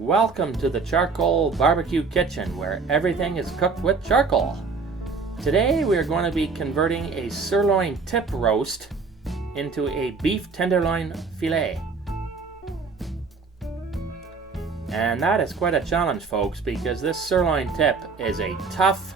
Welcome to the Charcoal Barbecue Kitchen, where everything is cooked with charcoal. Today we are going to be converting a Sirloin Tip Roast into a Beef Tenderloin Filet. And that is quite a challenge, folks, because this sirloin tip is a tough,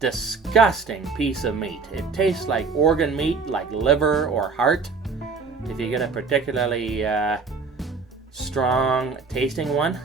disgusting piece of meat. It tastes like organ meat, like liver or heart, if you get a particularly strong tasting one.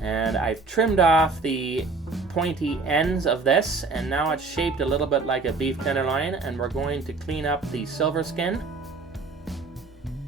And I've trimmed off the pointy ends of this, and now it's shaped a little bit like a beef tenderloin, and we're going to clean up the silver skin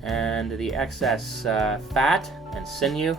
and the excess fat and sinew.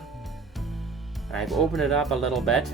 And I've opened it up a little bit.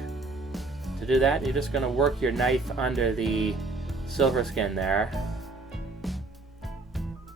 To do that, you're just going to work your knife under the silver skin there,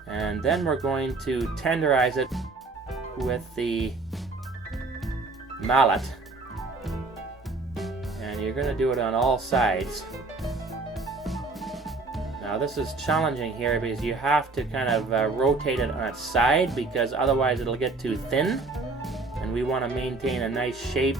and then we're going to tenderize it with the mallet, and you're going to do it on all sides. Now this is challenging here because you have to kind of rotate it on its side, because otherwise it'll get too thin, and we want to maintain a nice shape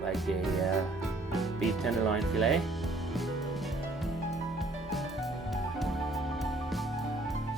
like a beef tenderloin filet.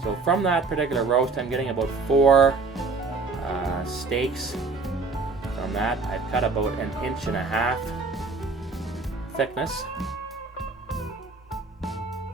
So from that particular roast, I'm getting about 4 steaks from that. I've cut about 1.5 inches thickness.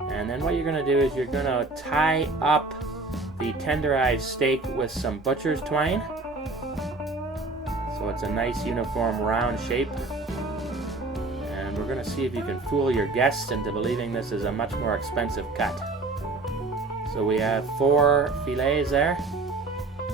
And then what you're going to do is you're going to tie up the tenderized steak with some butcher's twine, so it's a nice uniform round shape. And we're going to see if you can fool your guests into believing this is a much more expensive cut. So we have 4 fillets there,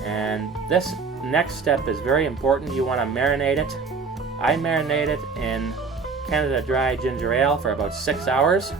and this next step is very important. You want to marinate it. I marinate it in Canada Dry ginger ale for about 6 hours,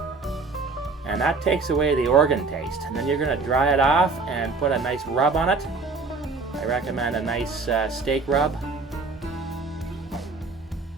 and that takes away the organ taste. And then you're going to dry it off and put a nice rub on it. I recommend a nice steak rub.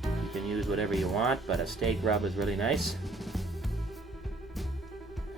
You can use whatever you want, but a steak rub is really nice.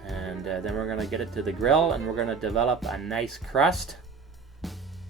And then we're going to get it to the grill, and we're going to develop a nice crust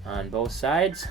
on both sides.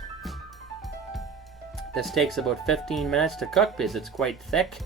This takes about 15 minutes to cook because it's quite thick,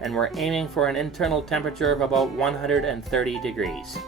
and we're aiming for an internal temperature of about 130 degrees.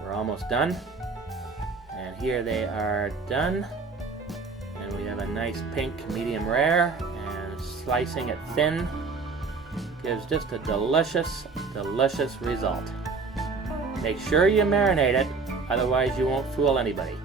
We're almost done, and here they are done, and we have a nice pink medium rare, and slicing it thin gives just a delicious result. Make sure you marinate it, otherwise you won't fool anybody.